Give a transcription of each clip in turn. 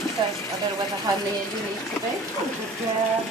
says, I don't know whether how near you need to be. Oh, good girl.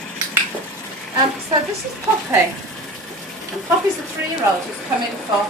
So this is Poppy. And Poppy's a 3-year-old who's come in for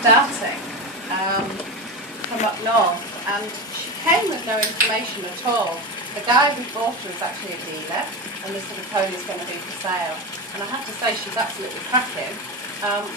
starting from up north. And she came with no information at all. The guy who bought her is actually a dealer, and this little pony is going to be for sale. And I have to say she's absolutely cracking.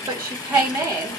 But she came in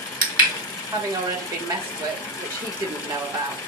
having already been messed with, which he didn't know about.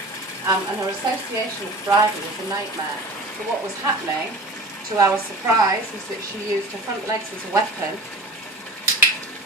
And her association with Bridle was a nightmare. But what was happening, to our surprise, is that she used her front legs as a weapon.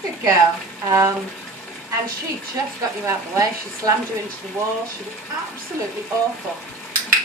Good girl. And she just got you out of the way. She slammed you into the wall. She was absolutely awful.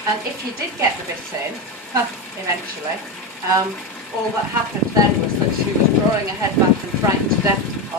And if you did get the bit in, eventually, all that happened then was that she was drawing her head back and frightened to death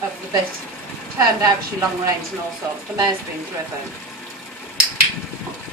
of the bit. Turned out she long ranged and all sorts. The mare's been driven.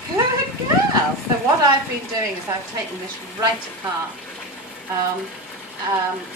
Good girl. So what I've been doing is I've taken this right apart.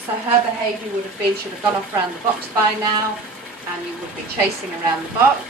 So her behaviour would have been, she'd have gone off around the box by now, and you would be chasing around the box.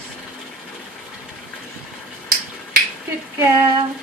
Good girl.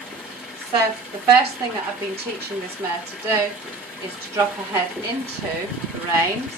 So the first thing that I've been teaching this mare to do is to drop her head into the reins.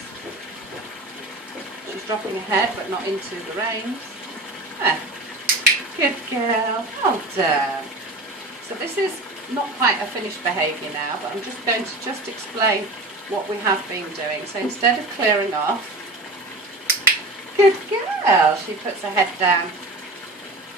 She's dropping her head but not into the reins. There. Good girl. Well done. So this is not quite a finished behaviour now, but I'm just going to explain what we have been doing. So instead of clearing off, good girl, she puts her head down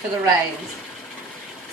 for the reins.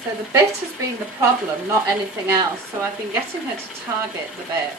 So the bit has been the problem, not anything else. So I've been getting her to target the bit.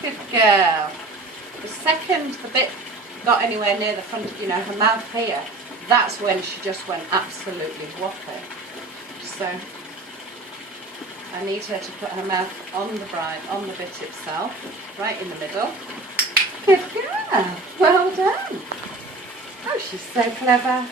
Good girl. The second the bit got anywhere near the front, her mouth here, that's when she just went absolutely whopping. So I need her to put her mouth on the bit itself, right in the middle. Good girl. Well done. Oh, she's so clever.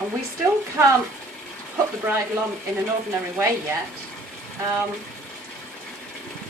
And we still can't put the bridle on in an ordinary way yet.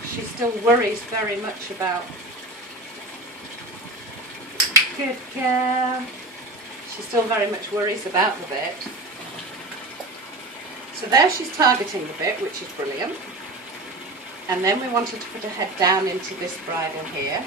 She still worries very much about... Good girl. She still very much worries about the bit. So there she's targeting the bit, which is brilliant. And then we wanted to put her head down into this bridle here.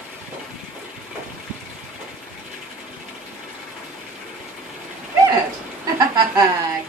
Good.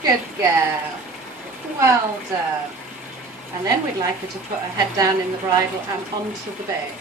Good girl. Well done. And then we'd like her to put her head down in the bridle and onto the bit.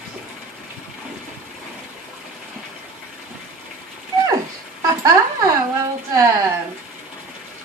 Good. Well done.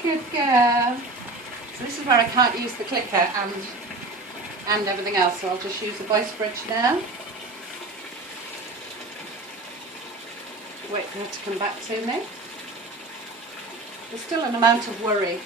Good girl. So this is where I can't use the clicker and everything else, so I'll just use the voice bridge now. Wait for her to come back to me. There's still an amount of worry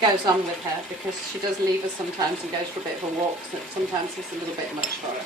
goes on with her because she does leave us sometimes and goes for a bit of a walk, so sometimes it's a little bit much for her.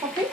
Poppy?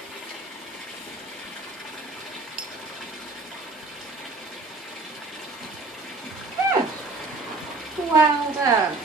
Good. Well done.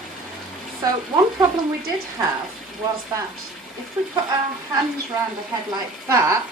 So one problem we did have was that if we put our hands round her head like that,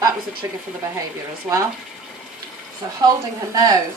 that was a trigger for the behaviour as well. So holding her nose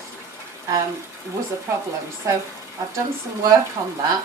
was a problem. So I've done some work on that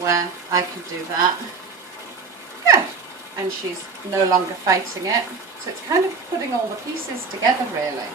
where I can do that. Good. And she's no longer fighting it. So it's kind of putting all the pieces together really.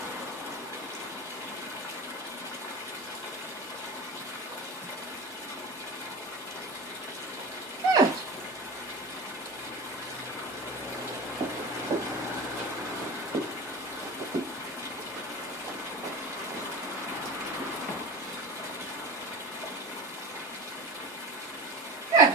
Good.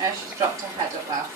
Now she's dropped her head at last.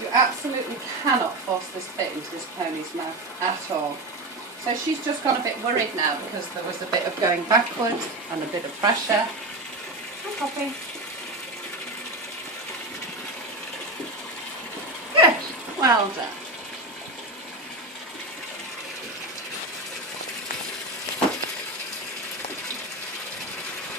You absolutely cannot force this bit into this pony's mouth at all. So she's just gone a bit worried now because there was a bit of going backwards and a bit of pressure. Hi, Poppy. Good. Well done.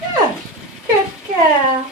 Good. Good girl.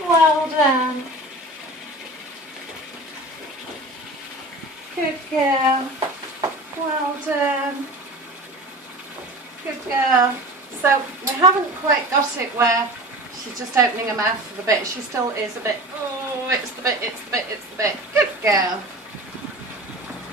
Well done. Good girl. Well done. Good girl. So we haven't quite got it where she's just opening her mouth for the bit. She still is a bit, oh, it's the bit, it's the bit, it's the bit. Good girl.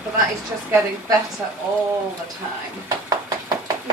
But that is just getting better all the time.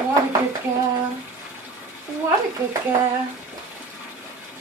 What a good girl. What a good girl.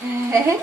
Good.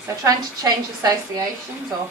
So trying to change associations or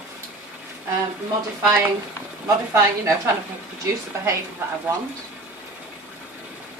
modifying, you know, trying to produce the behaviour that I want.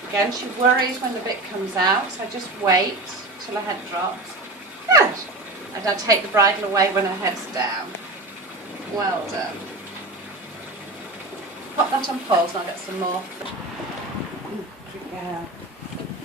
Again, she worries when the bit comes out, so I just wait till her head drops. Good. And I take the bridle away when her head's down. Well done. Pop that on pause and I'll get some more. Good girl.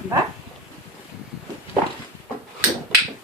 Come back.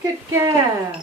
Good girl.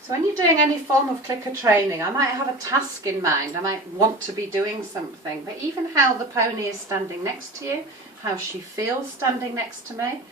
So when you're doing any form of clicker training, I might have a task in mind. I might want to be doing something. But even how the pony is standing next to you, how she feels standing next to me,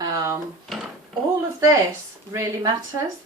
all of this really matters.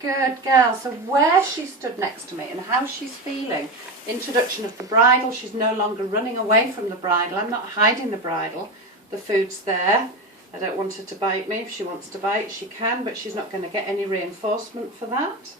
Good girl. So where she stood next to me and how she's feeling. Introduction of the bridle. She's no longer running away from the bridle. I'm not hiding the bridle. The food's there. I don't want her to bite me. If she wants to bite, she can, but she's not going to get any reinforcement for that.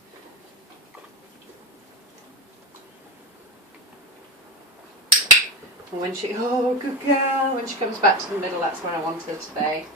And when she, oh, good girl, when she comes back to the middle, that's where I want her to be.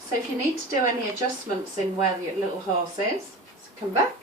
So if you need to do any adjustments in where the little horse is, so come back.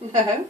No.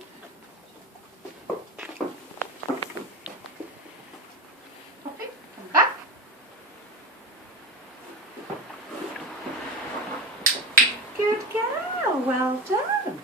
Poppy, come back. Good girl, well done.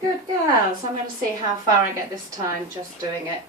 Good girl. So I'm going to see how far I get this time just doing it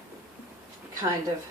kind of.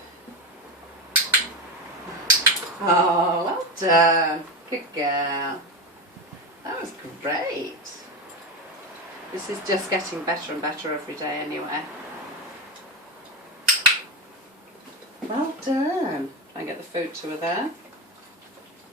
Oh, well done. Good girl. That was great. This is just getting better and better every day anyway. Well done. Try and get the food to her there.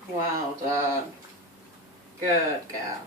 Well done. Good girl.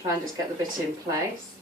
Try and just get the bit in place.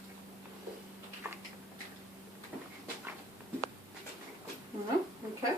Okay.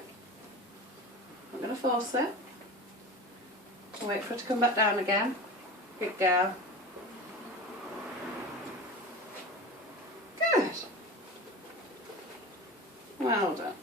I'm going to force it. Wait for it to come back down again. Good girl. Good. Well done.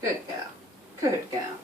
Good girl. Good girl.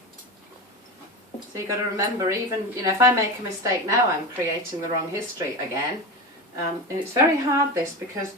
So you've got to remember, even, you know, if I make a mistake now, I'm creating the wrong history again. And it's very hard, this, because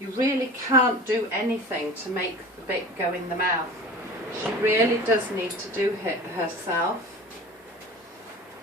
you really can't do anything to make the bit go in the mouth. She really does need to do it herself.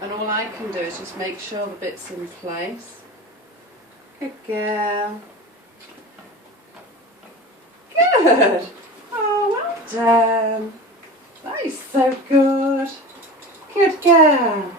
And all I can do is just make sure the bit's in place. Good girl. Good. Oh, well done. That is so good. Good girl.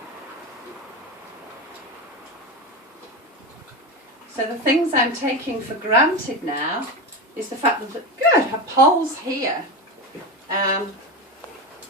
So the things I'm taking for granted now is the fact that, good, her pole's here.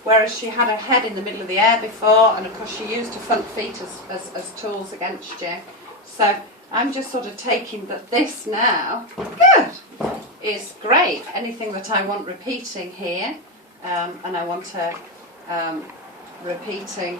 Whereas she had her head in the middle of the air before, and of course she used her front feet as tools against you. So I'm just sort of taking that this now, good, is great. Anything that I want repeating here, and I want her repeating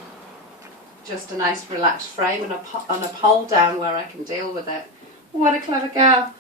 just a nice relaxed frame and a pole down where I can deal with it. What a clever girl.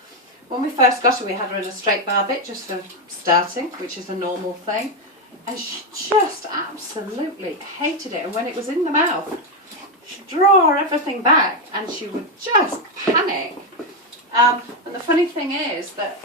When we first got her, we had her in a straight bar bit just for starting, which is a normal thing. And she just absolutely hated it. And when it was in the mouth, she'd draw everything back and she would just panic. And the funny thing is that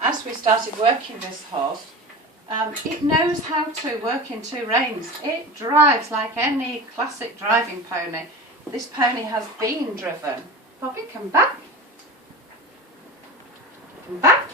as we started working this horse, it knows how to work in two reins. It drives like any classic driving pony. This pony has been driven. Poppy, come back. Come back.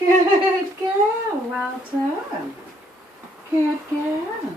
Good girl, well done. Good girl.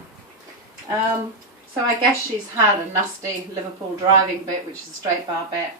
So I guess she's had a nasty Liverpool driving bit, which is a straight bar bit.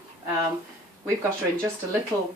We've got her in just a little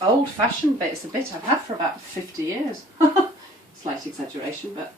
old-fashioned bit. It's a bit I've had for about 50 years. Slight exaggeration, but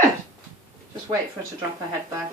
good. Just wait for her to drop her head there.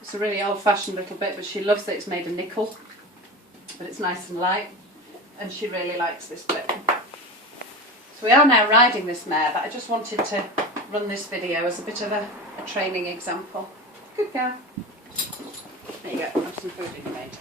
It's a really old-fashioned little bit, but she loves that it's made of nickel, but it's nice and light, and she really likes this bit. So we are now riding this mare, but I just wanted to run this video as a bit of a training example. Good girl. There you go, have some food in your mate.